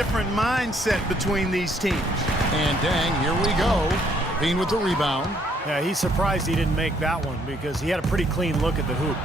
different mindset between these teams. And dang, here we go. Bean with the rebound. Yeah, he's surprised he didn't make that one because he had a pretty clean look at the hoop.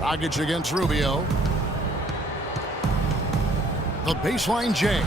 Dragic against Rubio. The baseline J.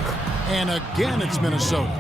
And again, it's Minnesota.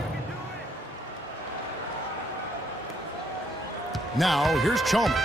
Now, here's Chalmers.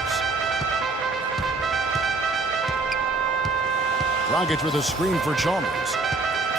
Dragic with a screen for Chalmers.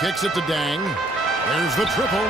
Kicks it to Dang. There's the triple.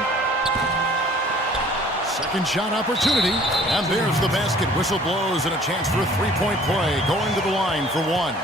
Second shot opportunity. And there's the basket. Whistle blows and a chance for a three-point play. Going to the line for one.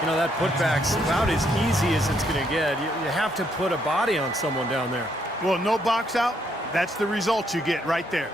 You know, that putback's about as easy as it's going to get. You have to put a body on someone down there. Well, no box out. That's the result you get right there.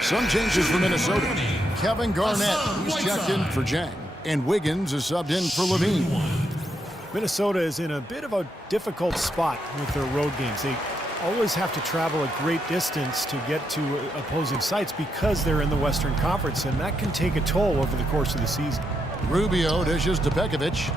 Some changes for Minnesota. Kevin Garnett, he's checked in for Jang. And Wiggins is subbed in for Levine. Minnesota is in a bit of a difficult spot with their road games. They always have to travel a great distance to get to opposing sites because they're in the Western Conference, and that can take a toll over the course of the season. Rubio dishes to Pekovic.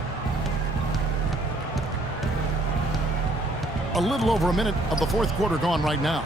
A little over a minute of the fourth quarter gone right now.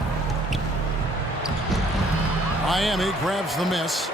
Miami grabs the miss.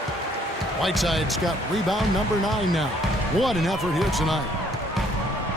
Whiteside's got rebound number 9 now. What an effort here tonight.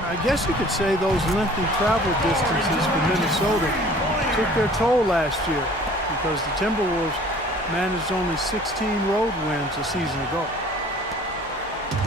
I guess you could say those lengthy travel distances for Minnesota took their toll last year because the Timberwolves managed only 16 road wins a season ago.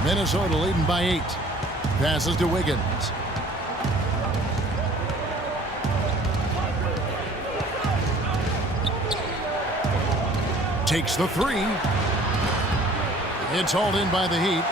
Minnesota leading by 8. Passes to Wiggins. Takes the 3. It's hauled in by the Heat.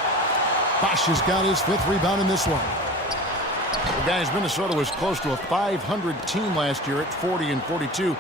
Bosch has got his 5th rebound in this one. Well, guys, Minnesota was close to a 500 team last year at 40-42.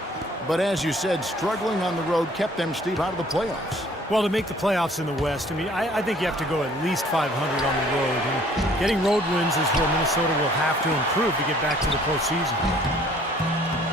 But as you said, struggling on the road kept them, Steve, out of the playoffs. Well, to make the playoffs in the West, I mean, I think you have to go at least 500 on the road. And getting road wins is where Minnesota will have to improve to get back to the postseason.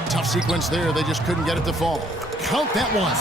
Tough sequence there. They just couldn't get it to fall. Count that one.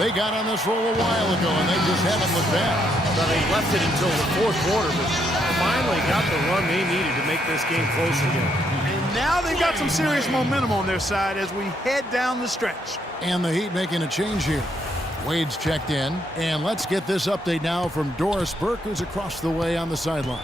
They got on this roll a while ago, and they just haven't looked back. Well, they left it until the fourth quarter, but finally got the run they needed to make this game close again. And now they've got some serious momentum on their side as we head down the stretch. And the Heat making a change here. Wade's checked in, and let's get this update now from Doris Burke, who's across the way on the sideline.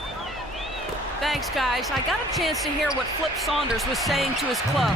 Thanks, guys. I got a chance to hear what Flip Saunders was saying to his club.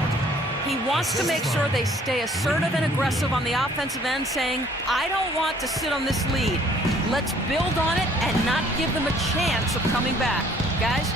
He wants to make sure they stay assertive and aggressive on the offensive end, saying, I don't want to sit on this lead. Let's build on it and not give them a chance of coming back. Guys?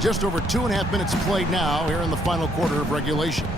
Just over 2.5 minutes played now here in the final quarter of regulation.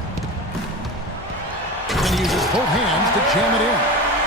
And he uses both hands to jam it in.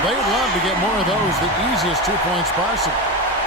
They'd love to get more of those, the easiest 2 points possible.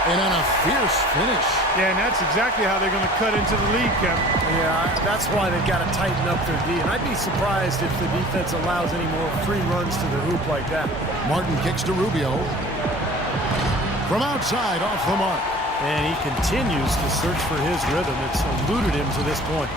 And on a fierce finish. Yeah, and that's exactly how they're going to cut into the lead, Kevin. Yeah, that's why they've got to tighten up their D. And I'd be surprised if the defense allows any more free runs to the hoop like that. Martin kicks to Rubio. From outside, off the mark. And he continues to search for his rhythm. It's eluded him to this point.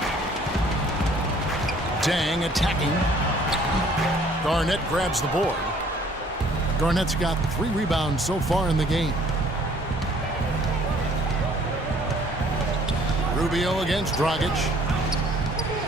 Dang attacking. Garnett grabs the board. Garnett's got 3 rebounds so far in the game. Rubio against Dragic.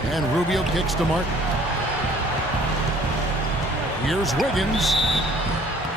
And Rubio kicks to Martin. Here's Wiggins.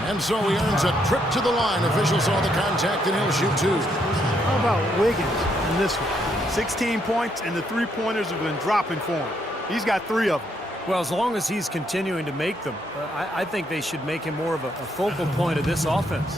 And so he earns a trip to the line. Officials saw the contact, and he'll shoot 2. How about Wiggins in this one? 16 points, and the three-pointers have been dropping for him. He's got 3 of them. Well, as long as he's continuing to make them, I think they should make him more of a focal point of this offense.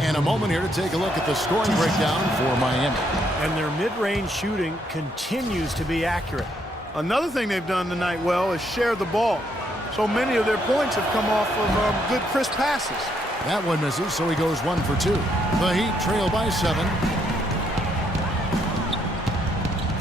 And a moment here to take a look at the scoring breakdown for Miami. And their mid-range shooting continues to be accurate. Another thing they've done tonight well is share the ball. So many of their points have come off of good, crisp passes. That one misses, so he goes 1 for 2. The Heat trail by 7.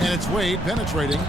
And it's Wade penetrating.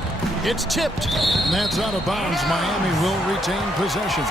It's tipped. And that's out of bounds. Miami will retain possession.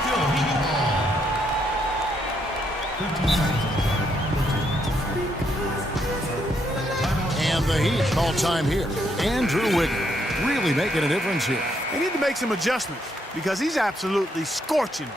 And the Heat call time here. Andrew Wiggins really making a difference here. They need to make some adjustments because he's absolutely scorching it.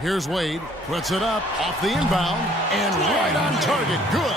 Here's Wade. Puts it up off the inbound and right on target. Good.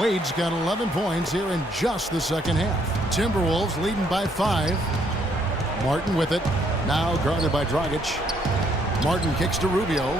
Wade's got 11 points here in just the second half. Timberwolves leading by 5. Martin with it. Now guarded by Dragic. Martin kicks to Rubio.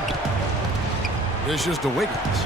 Dishes to Wiggins.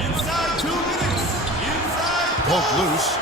Inside 2 minutes. Inside. Poked loose.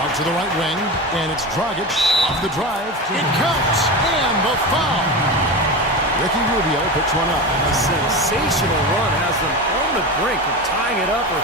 Out to the right wing, and it's Dragic off the drive. It counts, and the foul. Ricky Rubio picks one up. A sensational run has them on the brink of tying it up or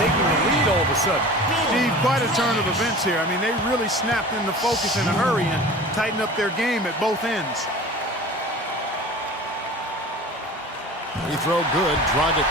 taking the lead all of a sudden. Steve, quite a turn of events here. I mean, they really snapped into focus in a hurry and tightened up their game at both ends. Free throw good, Dragic.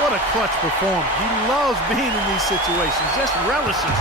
What a clutch performance. He loves being in these situations, just relishes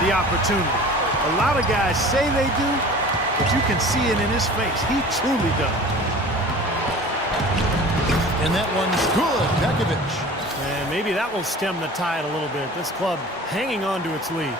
the opportunity. A lot of guys say they do, but you can see it in his face. He truly does. And that one's good, Pekovic. And maybe that will stem the tide a little bit. This club hanging on to its lead.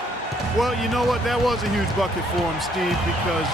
Well, you know what? That was a huge bucket for him, Steve, because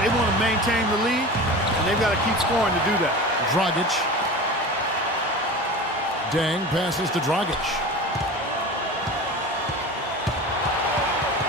they want to maintain the lead, and they've got to keep scoring to do that. Dragic. Dang passes to Dragic.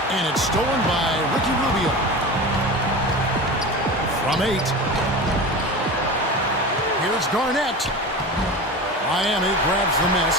And it's stolen by Ricky Rubio. From 8. Here's Garnett. Miami grabs the miss.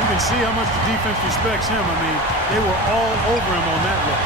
You can see how much the defense respects him. I mean, they were all over him on that look.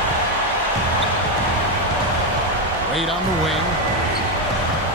Wade on the wing.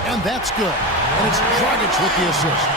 And that's good. And it's Dragic with the assist.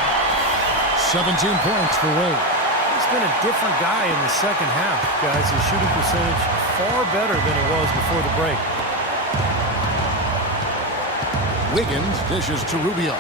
17 points for Wade. He's been a different guy in the second half, guys. His shooting percentage far better than it was before the break. Wiggins dishes to Rubio.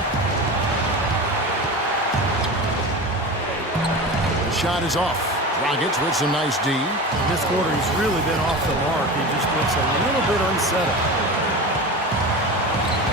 The shot is off. Dragic with some nice D. In this quarter, he's really been off the mark. He just looks a little bit unsettled.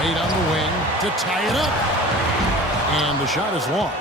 Wade on the wing to tie it up. And the shot is long.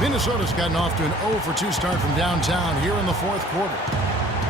Minnesota's gotten off to an 0-for-2 start from downtown here in the fourth quarter.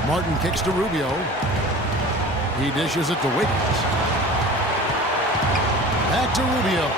Martin kicks to Rubio. He dishes it to Wiggins. Back to Rubio.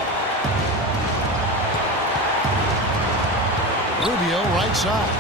Rubio right side.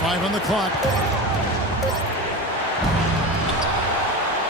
5 on the clock.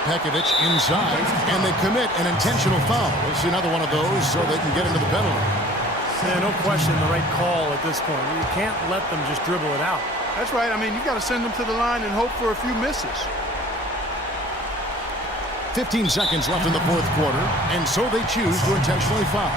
Pekovic inside, and they commit an intentional foul. We'll see another one of those so they can get into the penalty. Yeah, no question the right call at this point. You can't let them just dribble it out. That's right. I mean, you've got to send them to the line and hope for a few misses. 15 seconds left in the fourth quarter, and so they choose to intentionally foul.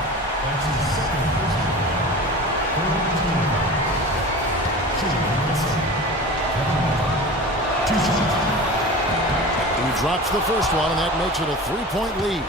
He drops the first one, and that makes it a 3-point lead.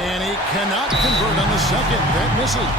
And he cannot convert on the second. That misses.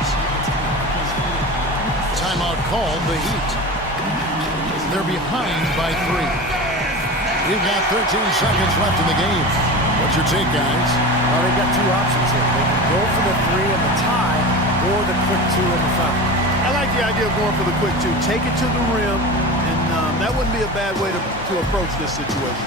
Timeout called, the Heat. They're behind by 3. We've got 13 seconds left in the game. What's your take, guys? Well, they've got 2 options here. They can go for the 3 and the tie, or the quick 2 and the foul. I like the idea of going for the quick 2. Take it to the rim, and that wouldn't be a bad way to approach this situation.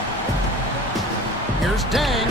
Here's Dang.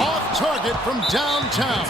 Off target from downtown.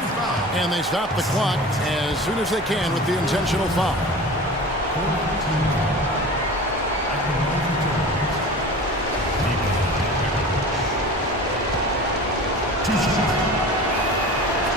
And they stop the clock as soon as they can with the intentional foul.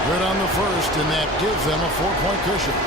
Good on the first, and that gives them a 4-point cushion.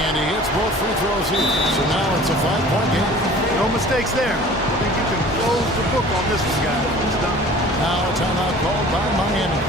And he hits both free throws here. So now it's a 5-point game. No mistakes there. I think you can close the book on this one, guys. It's done. Now a timeout called by Miami.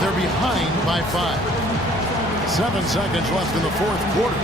They're behind by 5. 7 seconds left in the fourth quarter.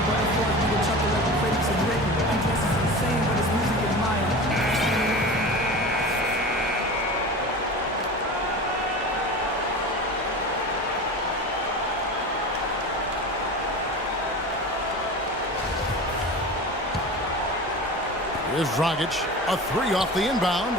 Here's Dragic, a 3 off the inbound.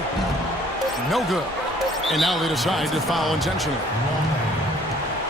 No good. And now they decide to foul intentionally.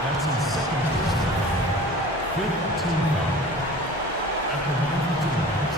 That's his second personal. 15 foul. After one of the teams.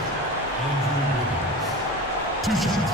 2 shots.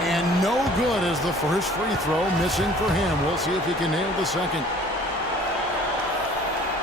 And no good as the first free throw, missing for him. We'll see if he can nail the second.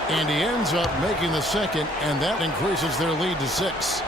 And he ends up making the second, and that increases their lead to 6.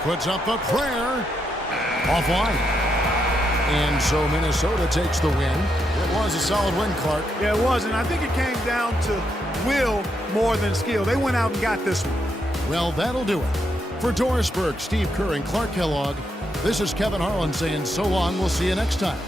Puts up a prayer. Offline. And so Minnesota takes the win. It was a solid win, Clark. Yeah, it was, and I think it came down to will more than skill. They went out and got this one. Well, that'll do it. For Doris Burke, Steve Kerr, and Clark Kellogg, this is Kevin Harlan saying so long. We'll see you next time.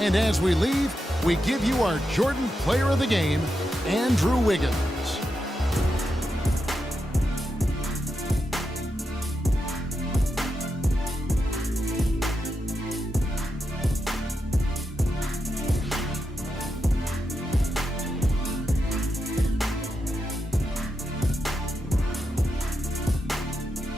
And as we leave, we give you our Jordan Player of the Game, Andrew Wiggins.